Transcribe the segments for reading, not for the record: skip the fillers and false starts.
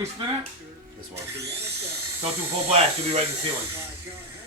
we spin it? This one. Don't do full blast. You'll be right in the ceiling.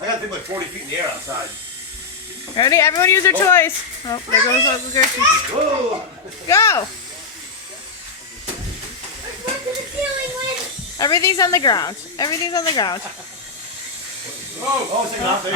I got to think like 40 feet in the air outside. Ready? Everyone use their toys. Oh, there goes Uncle Gersh. Whoa! Go! Everything's on the ground. Everything's on the ground. Oh, take it off. There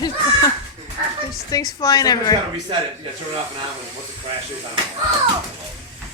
you go. There's things flying Sometimes you everywhere. gotta reset it. You gotta turn it off and on once the crash is. I don't know.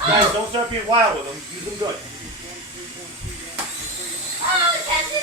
Guys, don't start being wild with them. Use them good.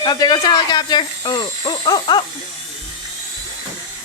Oh, there goes the helicopter. Oh, oh, oh, oh.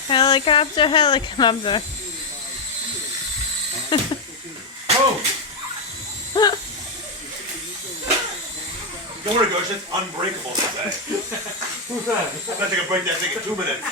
Helicopter, helicopter. Oh! Don't worry, Gosh, it's unbreakable today. Who's that? I bet you can break that thing in 2 minutes.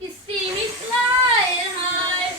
You see me flying high.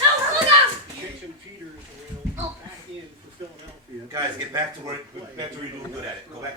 No, look out! Guys, get back to where you're doing good at it. Go back out.